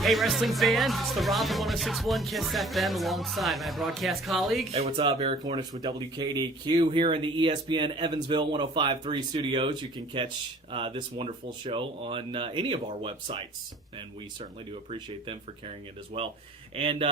Hey, wrestling fans, it's the Rob from 106.1 Kiss FM alongside my broadcast colleague. Hey, what's up? Eric Cornish with WKDQ here in the ESPN Evansville 105.3 studios. You can catch this wonderful show on any of our websites, and we certainly do appreciate them for carrying it as well. And,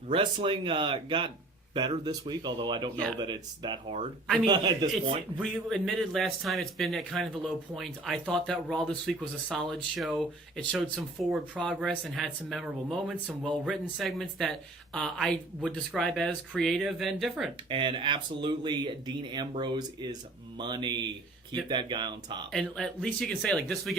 wrestling got better this week, although I don't know that it's that hard at this point. We admitted last time it's been at kind of the low point. I thought that Raw this week was a solid show. It showed some forward progress and had some memorable moments, some well-written segments that I would describe as creative and different. And absolutely, Dean Ambrose is money. Keep that guy on top. And at least you can say, like, this week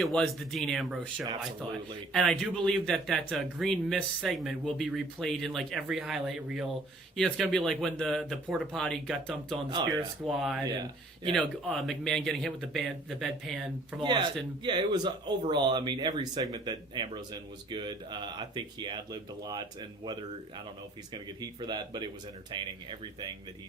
it was the Dean Ambrose show, Absolutely. I thought. And I do believe that green mist segment will be replayed in, like, every highlight reel. You know, it's going to be like when the porta potty got dumped on the Spirit Squad and, you know, McMahon getting hit with the bedpan from Austin. Yeah, it was overall, I mean, every segment that Ambrose in was good. I think he ad-libbed a lot, and whether, I don't know if he's going to get heat for that, but it was entertaining, everything that he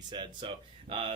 said. So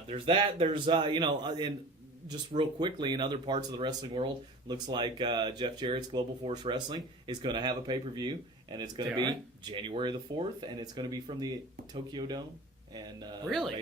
there's that. There's, in just real quickly, in other parts of the wrestling world, looks like Jeff Jarrett's Global Force Wrestling is going to have a pay-per-view, and it's going to be January the 4th, and it's going to be from the Tokyo Dome. And really?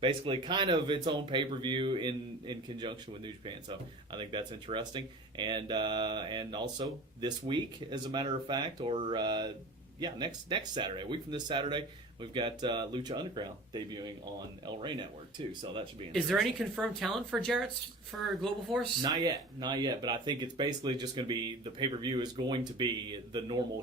Basically kind of its own pay-per-view in conjunction with New Japan. So I think that's interesting. And also this week, as a matter of fact, or next Saturday, a week from this Saturday, we've got Lucha Underground debuting on El Rey Network, too, so that should be interesting. Is there any confirmed talent for Jarrett's for Global Force? Not yet, but I think it's basically just going to be, the pay-per-view is going to be the normal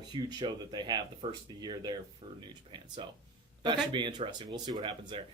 huge show that they have the first of the year there for New Japan, so that should be interesting. We'll see what happens there.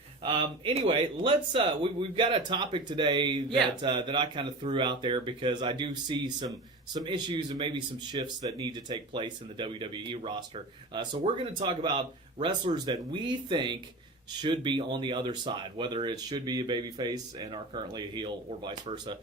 Anyway, let's. We've got a topic today that I kind of threw out there because I do see some issues and maybe some shifts that need to take place in the WWE roster. So we're going to talk about wrestlers that we think should be on the other side, whether it should be a babyface and are currently a heel or vice versa.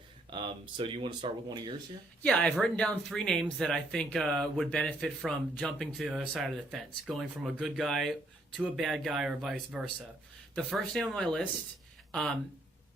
So do you want to start with one of yours here? Yeah, I've written down 3 names that I think would benefit from jumping to the other side of the fence, going from a good guy to a bad guy or vice versa. The first name on my list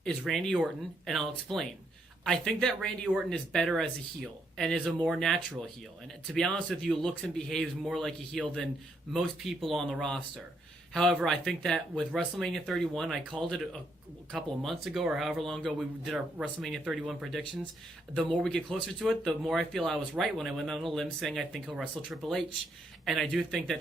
is Randy Orton, and I'll explain. I think that Randy Orton is better as a heel and is a more natural heel. And to be honest with you, looks and behaves more like a heel than most people on the roster. However, I think that with WrestleMania 31, I called it a couple of months ago or however long ago we did our WrestleMania 31 predictions. The more we get closer to it, the more I feel I was right when I went on a limb saying I think he'll wrestle Triple H. And I do think that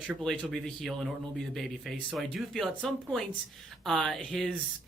Triple H will be the heel and Orton will be the babyface. So I do feel at some point he's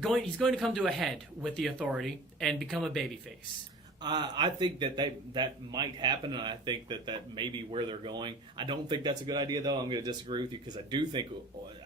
going to come to a head with the Authority and become a babyface. I think that might happen, and I think that may be where they're going. I don't think that's a good idea, though. I'm going to disagree with you because I do think,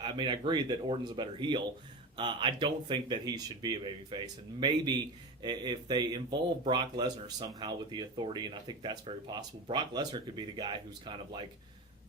I agree that Orton's a better heel. I don't think that he should be a babyface, and maybe if they involve Brock Lesnar somehow with the Authority, and I think that's very possible, Brock Lesnar could be the guy who's kind of like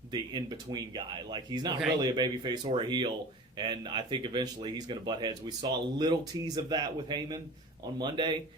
the in-between guy. Like, he's not really a babyface or a heel, and I think eventually he's going to butt heads. We saw a little tease of that with Heyman on Monday.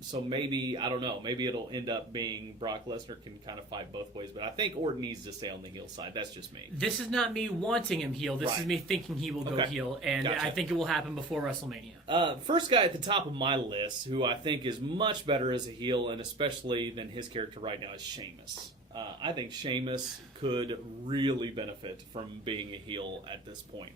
So maybe, I don't know, maybe it'll end up being Brock Lesnar can kind of fight both ways. But I think Orton needs to stay on the heel side. That's just me. This is not me wanting him heel. This is me thinking he will go heel. And I think it will happen before WrestleMania. First guy at the top of my list, who I think is much better as a heel, and especially than his character right now, is Sheamus. I think Sheamus could really benefit from being a heel at this point.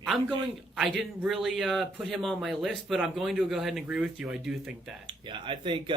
I didn't really put him on my list, but I'm going to go ahead and agree with you. I do think that. Yeah, I think,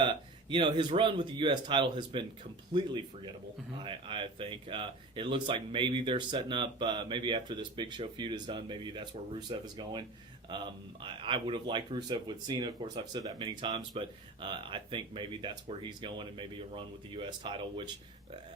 his run with the U.S. title has been completely forgettable, I think. It looks like maybe they're setting up, maybe after this Big Show feud is done, maybe that's where Rusev is going. I would have liked Rusev with Cena. Of course, I've said that many times, but I think maybe that's where he's going, and maybe a run with the U.S. title, which,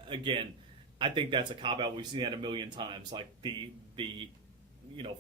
again, I think that's a cop-out. We've seen that a million times. Like, the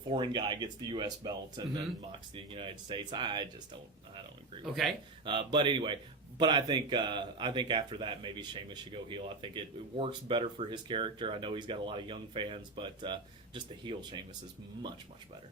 foreign guy gets the U.S. belt and then mocks the United States. I don't agree with that. But anyway, I think after that, maybe Sheamus should go heel. I think it works better for his character. I know he's got a lot of young fans, but just the heel Sheamus is much, much better.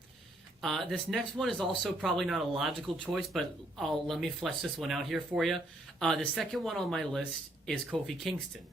This next one is also probably not a logical choice, but let me flesh this one out here for you. The second one on my list is Kofi Kingston,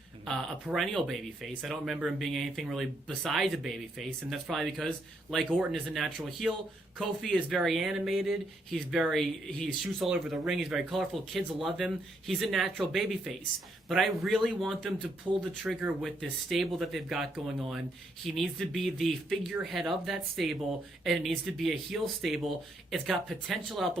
a perennial babyface. I don't remember him being anything really besides a babyface, and that's probably because, like Orton is a natural heel, Kofi is very animated. He shoots all over the ring. He's very colorful. Kids love him. He's a natural babyface. But I really want them to pull the trigger with this stable that they've got going on. He needs to be the figurehead of that stable, and it needs to be a heel stable. It's got potential out the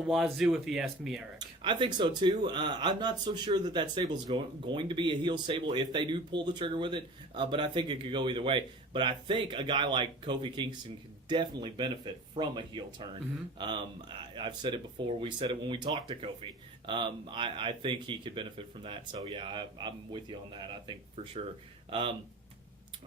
wazoo, if you ask me, Eric. I think so too. I'm not so sure that stable's going to be a heel stable if they do pull the trigger with it, but I think it could go either way. But I think a guy like Kofi Kingston can definitely benefit from a heel turn. I've said it before. We said it when we talked to Kofi. I think he could benefit from that. So yeah, I'm with you on that. I think for sure. I'm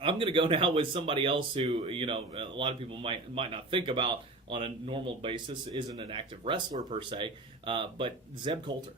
going to go now with somebody else who a lot of people might not think about on a normal basis. Isn't an active wrestler per se, but Zeb Coulter.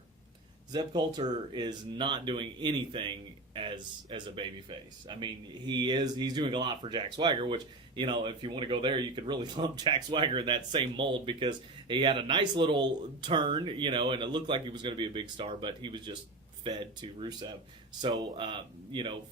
Zeb Coulter is not doing anything as a babyface. I mean, he's doing a lot for Jack Swagger, which, if you want to go there, you could really lump Jack Swagger in that same mold because he had a nice little turn, and it looked like he was going to be a big star, but he was just fed to Rusev. So,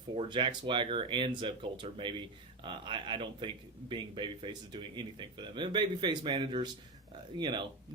for Jack Swagger and Zeb Coulter, maybe, I don't think being babyface is doing anything for them. And babyface managers,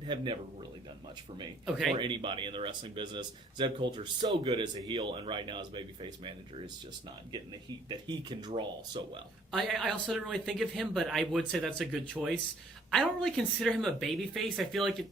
have never really done much for me or anybody in the wrestling business. Zeb Coulter's so good as a heel, and right now as babyface manager is just not getting the heat that he can draw so well. I also didn't really think of him, but I would say that's a good choice. I don't really consider him a babyface. I feel like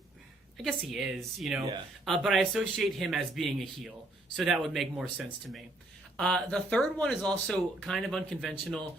I guess he is, Yeah. But I associate him as being a heel, so that would make more sense to me. The third one is also kind of unconventional.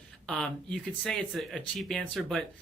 You could say it's a cheap answer, but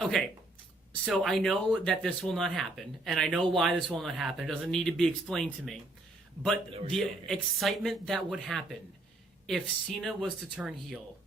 okay. So I know that this will not happen, and I know why this will not happen. It doesn't need to be explained to me. But the excitement that would happen if Cena was to turn heel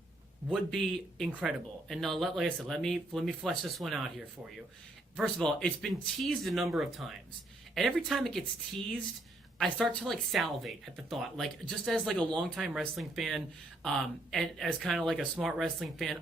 would be incredible. And now, like I said, let me flesh this one out here for you. First of all, it's been teased a number of times, and every time it gets teased, I start to salivate at the thought. Just as a longtime wrestling fan, and as kind of a smart wrestling fan,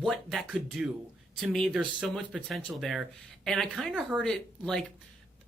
what that could do. To me, there's so much potential there, and I kind of heard it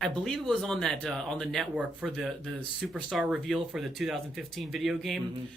I believe it was on that on the network for the Superstar reveal for the 2015 video game.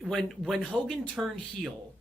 When Hogan turned heel,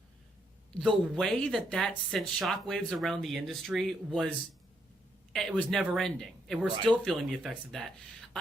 the way that sent shockwaves around the industry was never ending, and we're still feeling the effects of that.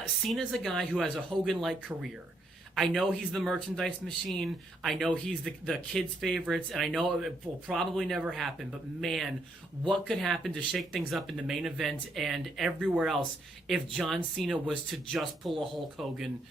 Cena's a guy who has a Hogan-like career. I know he's the merchandise machine. I know he's the kids' favorites, and I know it will probably never happen. But man, what could happen to shake things up in the main event and everywhere else if John Cena was to just pull a Hulk Hogan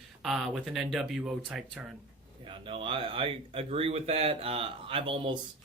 with an NWO type turn? Yeah, no, I agree with that. I've almost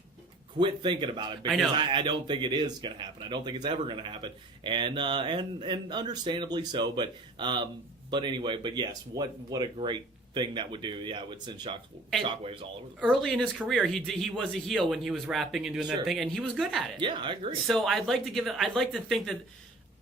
quit thinking about it because I don't think it is going to happen. I don't think it's ever going to happen, and understandably so. But anyway, but yes, what a great thing that would do. Yeah, it would send shockwaves all over the place. Early in his career, he was a heel when he was rapping and doing that thing, and he was good at it. Yeah, I agree. So I'd like to think that.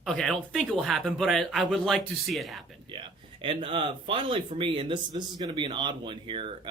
Okay, I don't think it will happen, but I would like to see it happen. Yeah, and finally for me, and this is going to be an odd one here,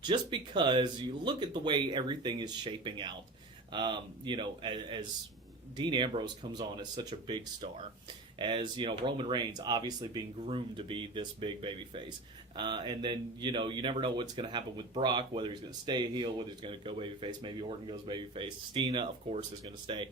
just because you look at the way everything is shaping out. As Dean Ambrose comes on as such a big star, as Roman Reigns obviously being groomed to be this big babyface. And then, you never know what's going to happen with Brock, whether he's going to stay a heel, whether he's going to go babyface. Maybe Orton goes babyface. Cena, of course, is going to stay.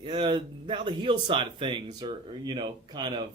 Now the heel side of things are, kind of,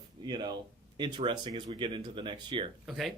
interesting as we get into the next year. Okay.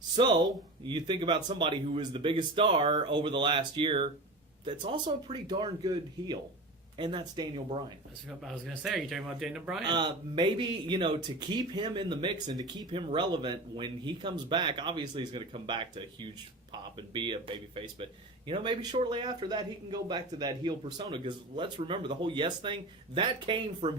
So, you think about somebody who is the biggest star over the last year that's also a pretty darn good heel. And that's Daniel Bryan. I was going to say, are you talking about Daniel Bryan? Maybe, to keep him in the mix and to keep him relevant when he comes back. Obviously, he's going to come back to a huge pop and be a babyface. But, maybe shortly after that, he can go back to that heel persona. Because let's remember, the whole Yes thing, that came from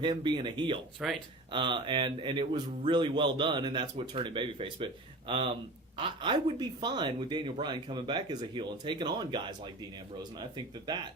him being a heel. That's right. And it was really well done, and that's what turned him babyface. But I would be fine with Daniel Bryan coming back as a heel and taking on guys like Dean Ambrose. And I think that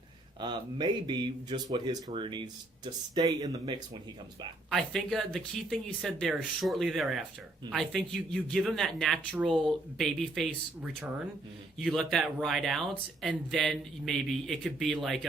may be just what his career needs to stay in the mix when he comes back. I think the key thing you said there is shortly thereafter. I think you give him that natural babyface return. You let that ride out, and then maybe it could be like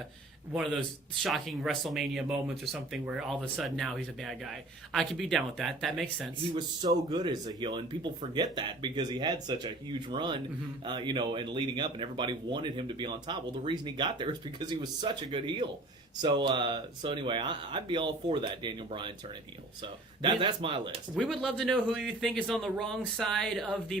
one of those shocking WrestleMania moments or something where all of a sudden now he's a bad guy. I could be down with that. That makes sense. He was so good as a heel, and people forget that because he had such a huge run, and leading up, and everybody wanted him to be on top. Well, the reason he got there is because he was such a good heel. So anyway, I'd be all for that Daniel Bryan turning heel. So that's my list. We would love to know who you think is on the wrong side of the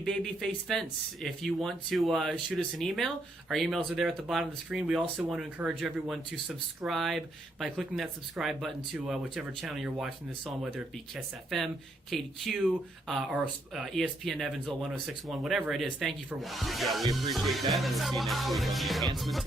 babyface fence. If you want to shoot us an email, our emails are there at the bottom of the screen. We also want to encourage everyone to subscribe by clicking that subscribe button to whichever channel you're watching this on, whether it be KISS FM, KDQ, or ESPN Evansville 1061, whatever it is. Thank you for watching. Yeah, we appreciate that, and we'll see you next week on Enhancement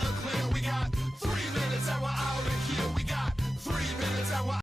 10.